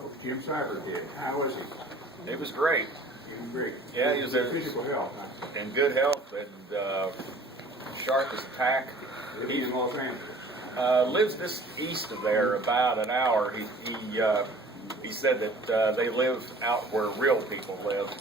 Oh, Jim Cyber did. How was he? It was great. He was great. Yeah, he was in physical health. Huh? in good health and sharp as a tack. Living in Los Angeles. Lives just east of there, about an hour. He said that they live out where real people live.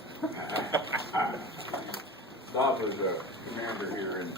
Bob was a commander here in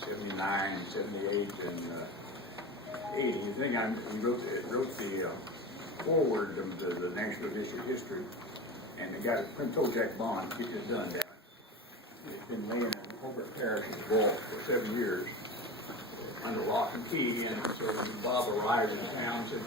79, 78, and 80. I think he wrote the forward of the National District History, and the guy told Jack Bond, get this done, damn it. It's been laying in Hobart Parish's vault for 7 years, under lock and key, and so when Bob arrived in town and said,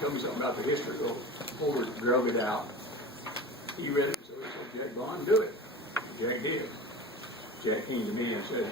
tell me something about the history. Well, Hobart drug it out. He read it, so he said, Jack Bond, do it. Jack did. Jack came to me and said,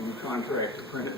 you contract to print it.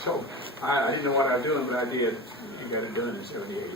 So I didn't know what I was doing, but I did. He got it done in 78.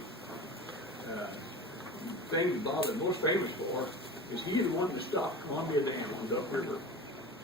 The thing Bob is most famous for is he the one that stopped Columbia Dam on Duck River.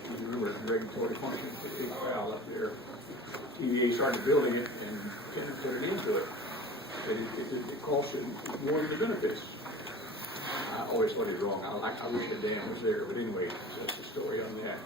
The river is a regulatory function. It fell up there. TVA started building it and put it into it. It cost him more than the benefits. I always thought he was wrong. I wish the dam was there, but anyway, that's the story on that.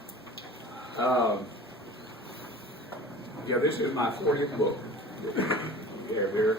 Yeah, this is my 40th book that you have there.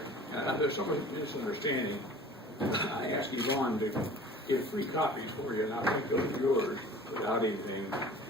There's some misunderstanding. I asked Yvonne to give 3 copies for you, and I think those are yours without anything.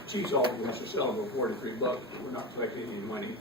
She's always wants to sell them for $43, but we're not collecting any money.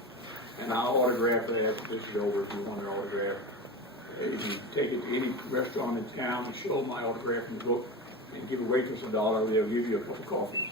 And I'll autograph that after this is over if you want an autograph. If you take it to any restaurant in town and show my autograph in the book and give a waitress $1, they'll give you a cup of coffee.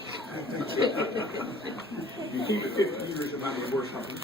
You keep it 50 years, it might be worth something.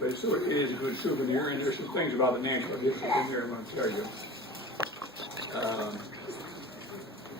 But it is a good souvenir, and there's some things about the national district in there I'm going to tell you.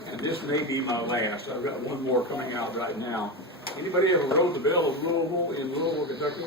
And this may be my last. I've got one more coming out right now. Anybody ever rode the bell of Louisville in Louisville, Kentucky?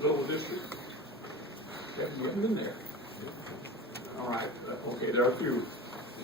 The Louisville district? You haven't been there. All right. Okay, there are a few.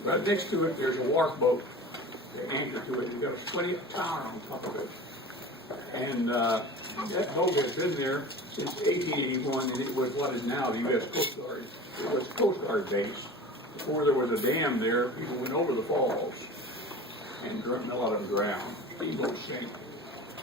Right next to it, there's a wharf boat. They anchor to it. You've got a 20th tower on top of it. And that boat has been there since 1881, and it was what is now the U.S. Coast Guard. It was a Coast Guard base. Before there was a dam there, people went over the falls, and a lot of them drowned. Steamboats sank.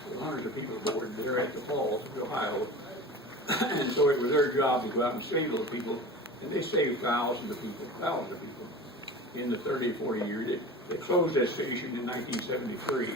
There were hundreds of people aboard there at the falls of Ohio. And so it was their job to go out and save those people, and they saved thousands of people in the 30, 40 years. They closed that station in 1973,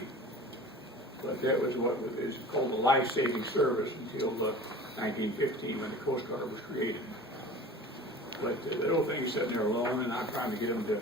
but that was what is called the life-saving service until 1915 when the Coast Guard was created. But the little thing is sitting there alone, and I'm trying to get them to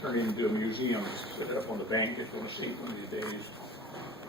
turn it into a museum, set it up on the bank. It's going to sink one of these days.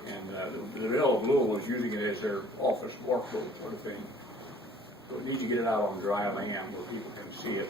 And the Bell of Louisville is using it as their office wharf boat sort of thing. So it needs to get it out on dry land where people can see it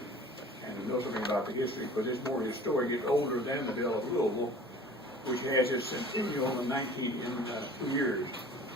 and know something about the history, because it's more historic. It's older than the Bell of Louisville, which has its centennial in 2 years.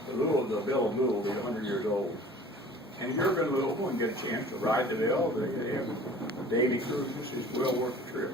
The Bell of Louisville will be 100 years old. And if you're going to Louisville and get a chance to ride the Bell, they have daily cruises. It's well worth the trip.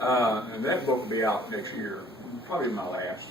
And that book will be out next year, probably my last.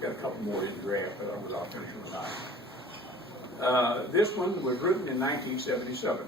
Got a couple more in the draft, but I'll finish them tonight. This one was written in 1977.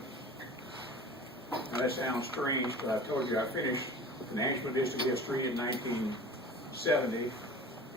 Now that sounds strange, but I told you I finished the National District History in 1970,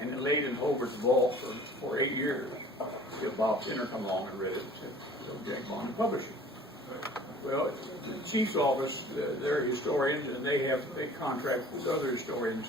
and it laid in Hobart's vault for 8 years. Till Bob Sinner come along and read it and said, so Jack Bond and publish it. Well, the chief's office, they're historians, and they contract with other historians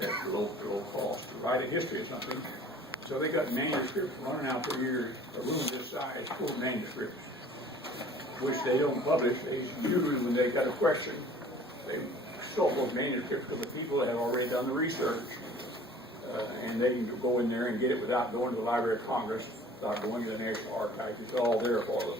at low cost to write a history of something. So they got manuscripts running out for years, a room this size full of manuscripts, which they don't publish. They usually, when they got a question, they show those manuscripts to the people that have already done the research. And they can go in there and get it without going to the Library of Congress, without going to the National Archives. It's all there for them.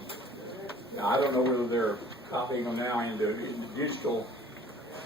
Now, I don't know whether they're copying them now into digital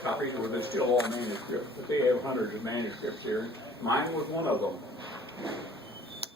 copies or they're still all manuscripts, but they have hundreds of manuscripts here. Mine was one of them.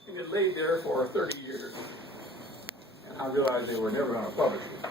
And it lay there for 30 years. And I realized they were never going to publish it.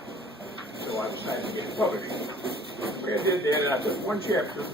So I decided to get it published. When I did that, I took one chapter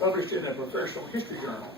published it in a professional history journal.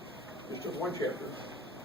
Just took one chapter,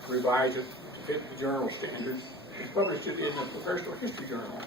revised it to fit the journal standards, and published it in a professional history journal.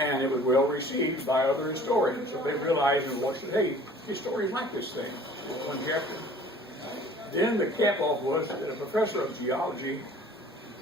And it was well received by other historians. So they realized and watched it, hey, historians like this thing. One chapter. Then the cap-off was that a professor of geology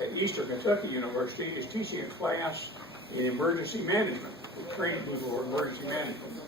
at Eastern Kentucky University is teaching a class in emergency management, to train people for emergency management.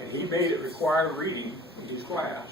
And he made it required reading in his class.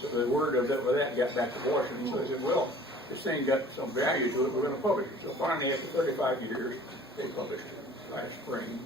So the word of that got back to Washington. So they said, well, this thing got some value to it, we're going to publish it. So finally, after 35 years, they published it last spring.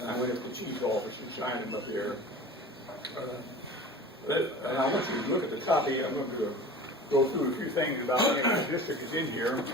And I went up to the chief's office and signed him up there. And I want you to look at the copy. I'm going to go through a few things about the district is in here.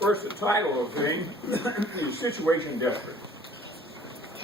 First, the title of the thing is Situation Desperate.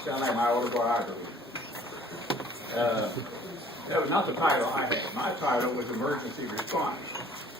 Sound like my autobiography. That was not the title I had. My title was Emergency Response.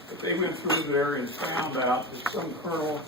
But they went through there and found out that some colonel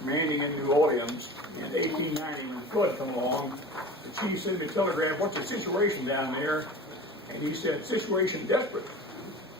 commanding in New Orleans in 1890, when the flood came along, the chief sent me a telegram, what's the situation down there? And he said, situation desperate.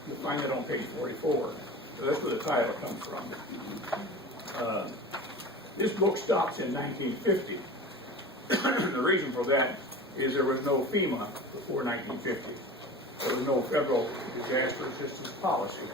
You'll find that on page 44. So that's where the title comes from. This book stops in 1950. The reason for that is there was no FEMA before 1950. There was no federal disaster assistance policy.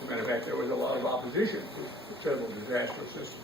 As a matter of fact, there was a lot of opposition to federal disaster assistance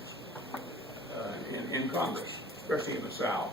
in Congress, especially in the South.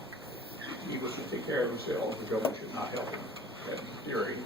People should take care of themselves, the government should not help them. That's the theory.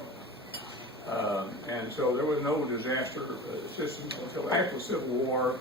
And so there was no disaster assistance until after the Civil War,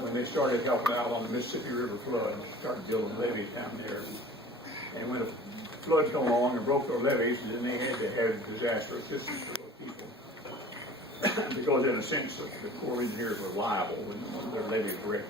when they started helping out on the Mississippi River flood, started building levees down there. And when a flood came along and broke their levees, then they had to have disaster assistance for those people. Because in a sense, the Corps of Engineers were liable when their levees break.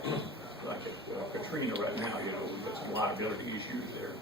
Like Katrina right now, you know, we've got some liability issues there.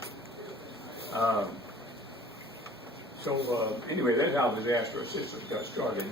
Anyway, that's how disaster assistance got started.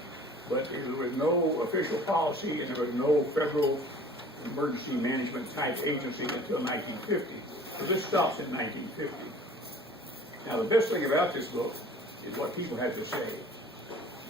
But there was no official policy and there was no federal emergency management type agency until 1950. So this stops in 1950. Now the best thing about this book is what people had to say.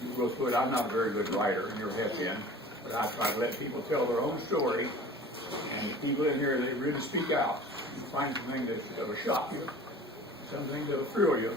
You go through it. I'm not a very good writer, and never have been, but I try to let people tell their own story. And the people in here, they really speak out. You find something that'll shock you, something that'll thrill you.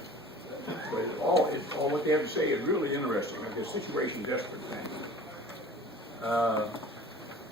But it's all what they have to say is really interesting, like this situation desperate thing.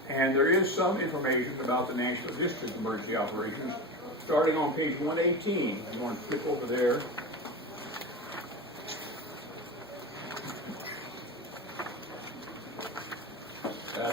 And there is some information about the National District Emergency Operations, starting on page 118. I'm going to flip over there.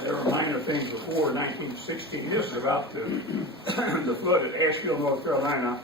There were minor things before 1916. This is about the flood at Asheville, North Carolina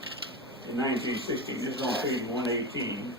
in 1916. This is on page 118.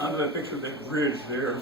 Under that picture of that bridge there,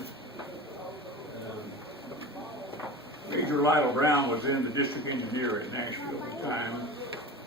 Major Lionel Brown was then the district engineer at Nashville at the time,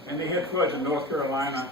and they had floods in North Carolina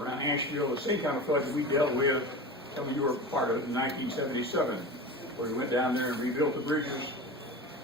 around Asheville, the same kind of floods that we dealt with, some of you were part of in 1977, where we went down there and rebuilt the bridges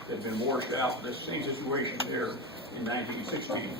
that had been washed out. This same situation there in 1916.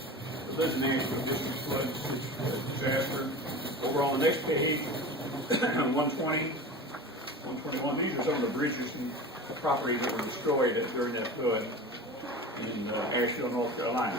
So there's the Nashville district flood disaster. Over on the next page, 120, 121, these are some of the bridges and properties that were destroyed during that flood in Asheville, North Carolina.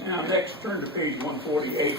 Now next, turn to page 148.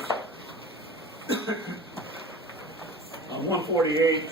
On 148,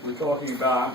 I'm talking about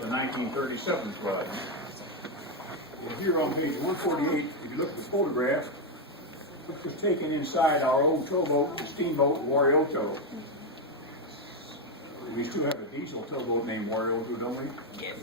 the 1937 flood. And here on page 148, if you look at the photograph, it was taken inside our old towboat, steamboat, Warioto. We still have a diesel towboat named Warioto, don't we? Yes.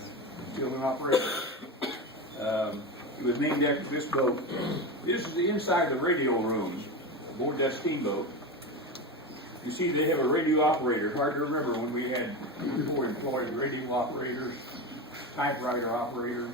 Still in operation. It was named after this boat. This is the inside of the radio room aboard that steamboat. You see they have a radio operator. Hard to remember when we had before employed radio operators, typewriter operators,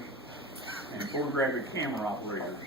and photographic camera operators.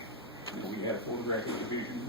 We had a photographic division,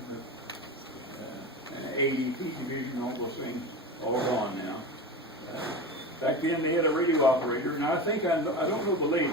an ADP division, all those things, all gone now. Back then they had a radio operator, and I don't know the lady.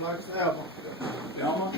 like Selma. Thelma?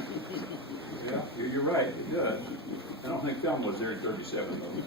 Yeah, you're right, it does. I don't think Thelma was there in 37 though.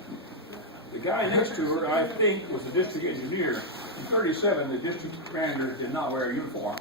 The guy next to her, I think, was the district engineer. In 37, the district commander did not wear a uniform.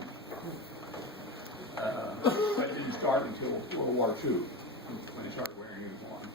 But it didn't start until World War II, when they started wearing uniforms.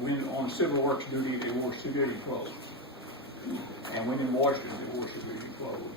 When on civil works duty, they wore civilian clothes. And when in Washington, they wore civilian clothes.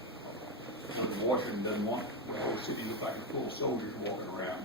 Because Washington doesn't want the whole city to look like full of soldiers walking around.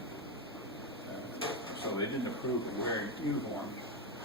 So they didn't approve of wearing uniforms.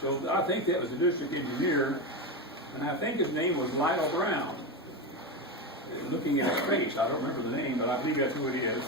So I think that was the district engineer, and I think his name was Lyle Brown. Looking at his face, I don't remember the name, but I believe that's who it is.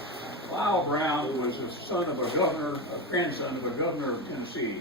Lyle Brown was a son of a governor, a grandson of a governor of Tennessee,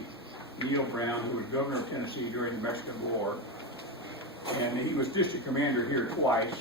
Neil Brown, who was governor of Tennessee during the Mexican War. And he was district commander here twice,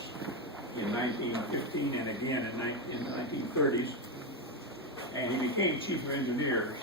in 1915 and again in the 1930s. And he became chief of engineers,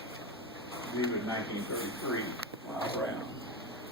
I believe in 1933, Lyle Brown.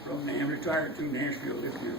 From and retired to Nashville this year.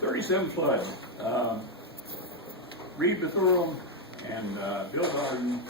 37 flood. Reed Bethurem and Bill Darden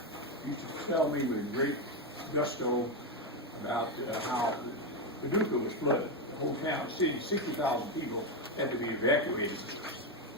used to tell me with great gusto about how Paducah was flooded. The whole town, city, 60,000 people had to be evacuated.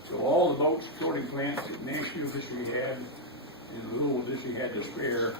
So all the boats, floating plants that Nashville district had and the Louisville district had to spare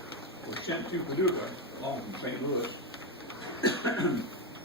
were sent to Paducah, along from St. Louis,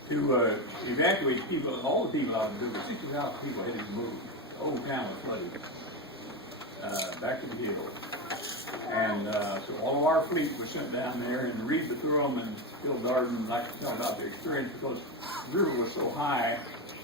to evacuate people, all the people out of Paducah. 60,000 people had to be moved. The whole town was flooded back to the hill. And so all of our fleet was sent down there, and Reed Bethurem and Bill Darden like to tell about their experience because the river was so high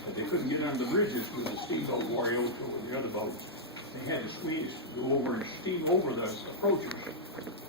that they couldn't get under the bridges with the steamboat Warrior or the other boats. They had to squeeze, go over and steam over those approaches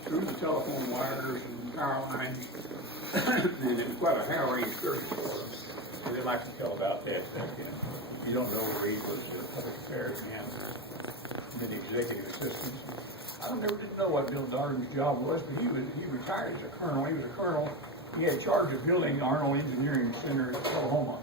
through the telephone wires and power lines. And it was quite a harrowing experience for them. So they like to tell about that. If you don't know, Reed was a public affairs man, many executive assistants. I didn't know what Bill Darden's job was, but he retired as a colonel. He was a colonel. He had charge of building Arnold Engineering Center in Oklahoma.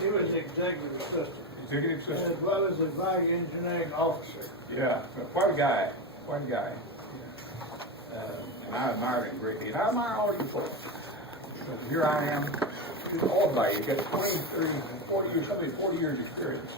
He was executive assistant. Executive assistant. As well as a value engineering officer. Yeah, quite a guy. Quite a guy. And I admired him greatly. And I admire all you folks. So here I am, just all by you. Got 20, 30, 40 years, somebody 40 years experience,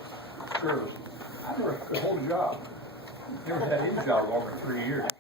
service. I never could hold a job. Never had any job longer than 3 years.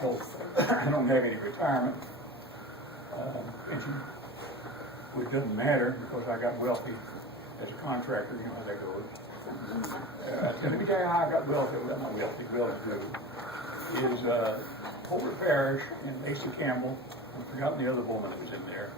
So I don't have any retirement pension, which doesn't matter because I got wealthy as a contractor. You know how that goes. Let me tell you how I got wealthy. Well, not wealthy, well-to-do. Is Hobart Parish and Lacey Campbell. I've forgotten the other woman that was in there.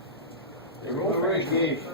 They were all finished.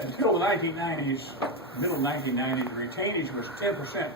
Until the 1990s, middle 1990s, the retainage was 10%.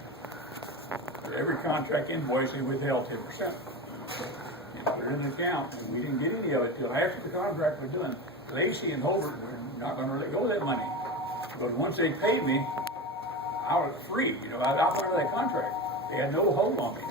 For every contract invoice, they withheld 10%. And put it in the account, and we didn't get any of it till after the contract was done. Lacey and Hobart were not going to let go of that money. But once they paid me, I was free. You know, I went under that contract. They had no hold on me.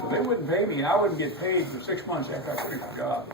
So they wouldn't pay me, and I wouldn't get paid for 6 months after I finished the job.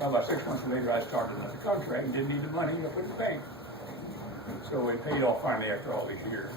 About 6 months later, I started another contract and didn't need the money, I put it in the bank. So it paid off finally after all these years.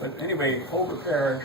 But anyway, Hobart Parish,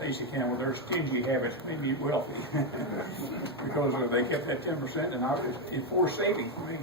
Lacey Campbell, their stingy habits made me wealthy. Because they kept that 10% and I was enforced saving for me.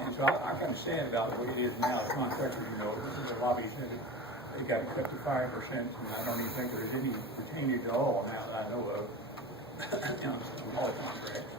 And so I kind of sad about the way it is now. The contractors, you know, the lobby said they got it cut to 5%, and I don't even think there's any retainage at all now that I know of. You know, on all contracts.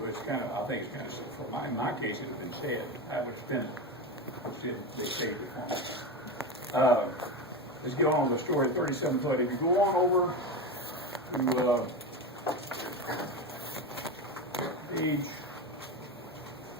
But it's kind of, I think it's kind of, for in my case, it would have been sad. I would spend it. They saved it for me. Let's get on with the story of 37 flood. If you go on over to page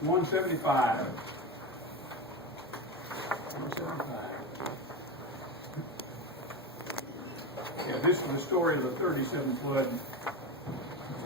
175. 175. Yeah, this is the story of the 37 flood.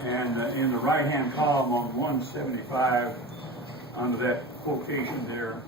And in the right-hand column on 175, under that quotation there,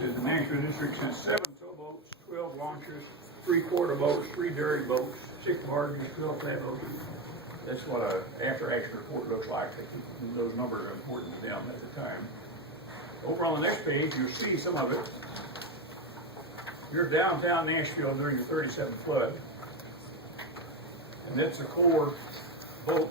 says the Nashville District sent 7 towboats, 12 launchers, 3 quarter boats, 3 derrick boats, 6 barges, 12 flatboats. That's what an after-action report looks like. Those numbers are important to them at the time. Over on the next page, you'll see some of it. Here's downtown Nashville during the 37 flood. And that's a core boat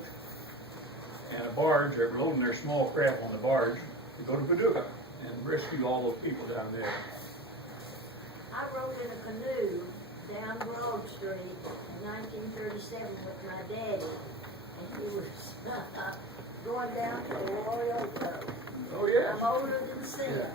and a barge. They're loading their small craft on the barge to go to Paducah and rescue all those people down there. I rode in a canoe down Broad Street in 1937 with my daddy, and he was going down to the Orioco. Oh, yeah. I'm older than sin.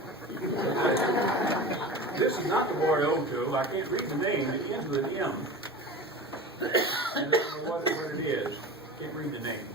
This is not the Orioco. I can't read the name. It ends with an M. And I don't know what it is. Can't read the name.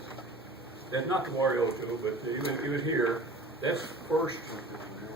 That's not the Orioco, but it was here. That's first.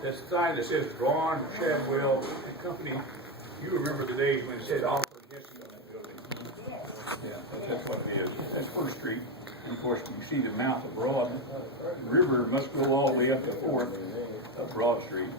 That's the sign that says Braun, Shadwell and Company. You remember the days when it said Oliver Jesse on that building? Yes. Yeah, that's what it is. That's First Street. And of course, you see the mouth of Broad. The river must go all the way up to 4th of Broad Street.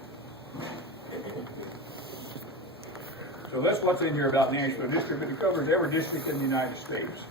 So that's what's in here about Nashville District, but it covers every district in the United States.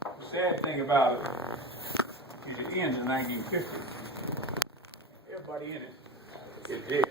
The sad thing about it is it ends in 1950. Everybody in it is dead.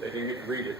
They didn't get to read it.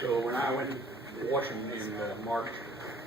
So when I went to Washington in March,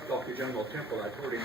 talked to General Temple, I told him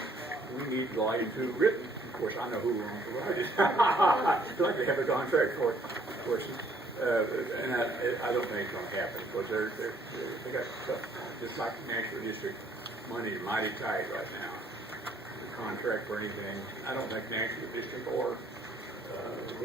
we need Volume 2 written. Of course, I know who will provide it. I'd like to have a contract for it, of course. And I don't think it's going to happen because they got stuff, just like the Nashville District, money is mighty tight right now. The contract for anything, I don't think Nashville District or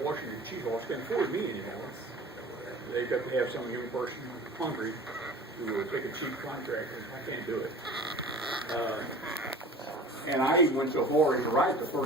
Washington Chief Hall can afford me anymore. They've got to have some young person hungry who will take a cheap contract, and I can't do it. And I even went so far as to write the first